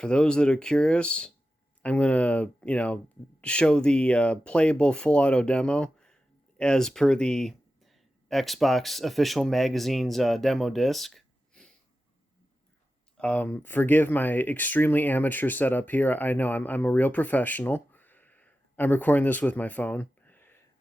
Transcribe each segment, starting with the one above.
For those that are curious, I'm gonna, show the playable full auto demo as per the Xbox official magazine's demo disc. Forgive my extremely amateur setup here. I know I'm a real professional. I'm recording this with my phone.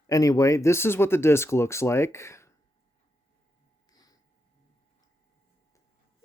Anyway, this is what the disc looks like.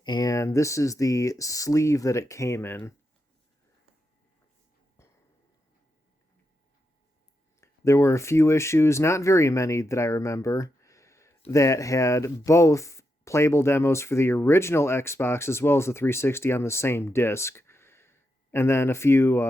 And this is the sleeve that it came in. There were a few issues, not very many that I remember, that had both playable demos for the original Xbox as well as the 360 on the same disc, and then a few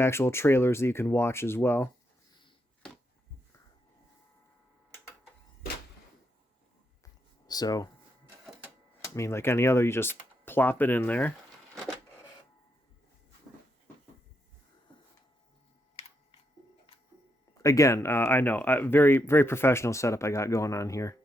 actual trailers that you can watch as well. So, I mean, like any other, you just plop it in there. Again, I know, very very professional setup I got going on here.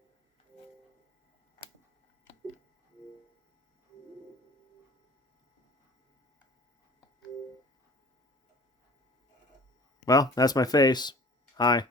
Well, that's my face. Hi.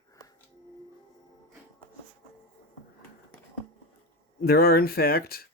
There are, in fact,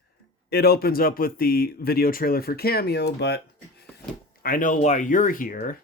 it opens up with the video trailer for Cameo, but I know why you're here.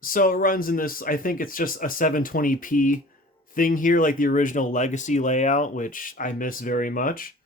So it runs in this, I think it's just a 720p thing here, like the original Legacy layout, which I miss very much.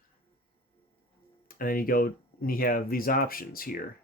And then you go and you have these options here.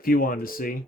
If you wanted to see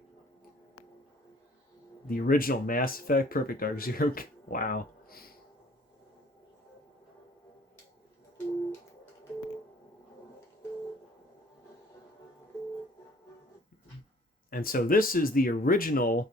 the original Mass Effect Perfect Dark Zero. Wow. And so this is the original,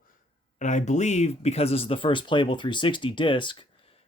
and I believe because this is the first playable 360 disc,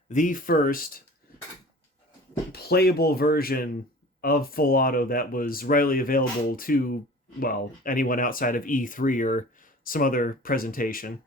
the first playable version of Full Auto that was readily available to, well, anyone outside of E3 or some other presentation.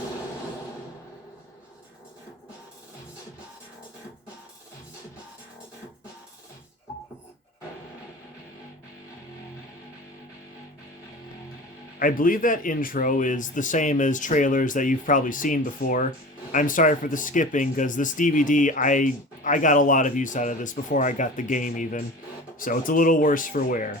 I believe that intro is the same as trailers that you've probably seen before. I'm sorry for the skipping because this DVD, I got a lot of use out of this before I got the game even, so it's a little worse for wear.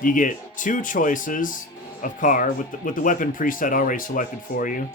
You get two choices of car with the weapon preset already selected for you.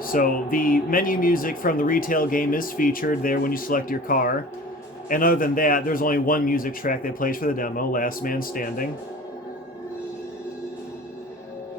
So the menu music from the retail game is featured there when you select your car. And other than that, there's only one music track that plays for the demo, Last Man Standing.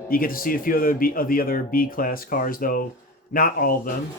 You get to see a few of the other B-class cars, though not all of them.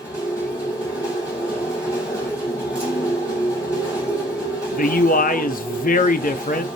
The UI is very different.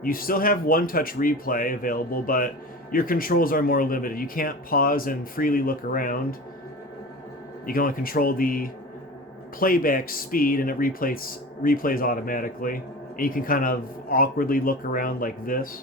You still have one-touch replay available, but your controls are more limited. You can't pause and freely look around. You can only control the playback speed, and it replays automatically. And you can kind of awkwardly look around like this.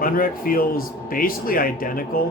Unwreck feels basically identical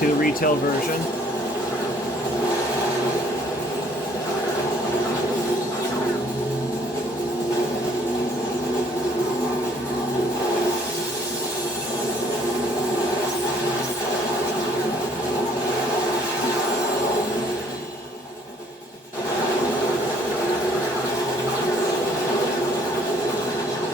to the retail version.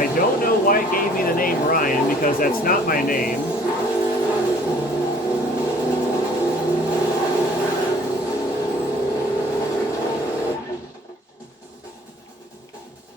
I don't know why it gave me the name Ryan, because that's not my name.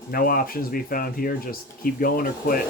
No options to be found here, just keep going or quit.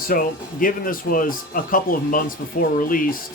So, given this was a couple of months before released,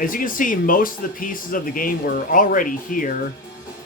as you can see, most of the pieces of the game were already here.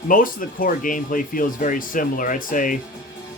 Most of the core gameplay feels very similar. I'd say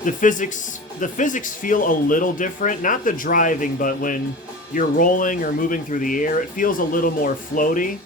the physics feel a little different. Not the driving, but when you're rolling or moving through the air, it feels a little more floaty.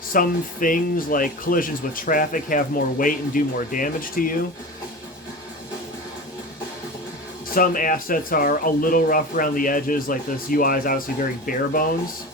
Some things, like collisions with traffic, have more weight and do more damage to you. Some assets are a little rough around the edges, like this UI is obviously very bare bones.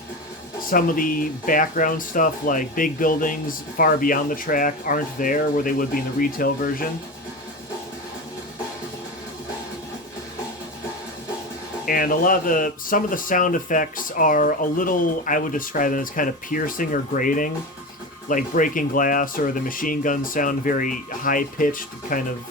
Some of the background stuff, like big buildings far beyond the track, aren't there where they would be in the retail version. And some of the sound effects are a little, I would describe them as kind of piercing or grating, like breaking glass or the machine gun sound, very high-pitched, kind of,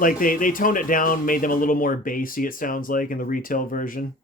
like they toned it down, made them a little more bassy, it sounds like, in the retail version.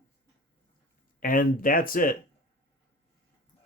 And that's it.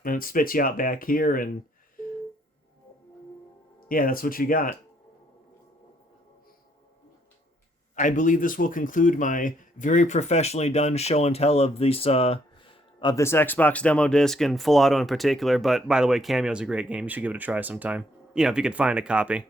And it spits you out back here, and yeah, that's what you got. I believe this will conclude my very professionally done show and tell of this Xbox demo disc and Full Auto in particular. But by the way, Cameo is a great game. You should give it a try sometime. You know, if you can find a copy,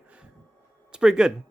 it's pretty good.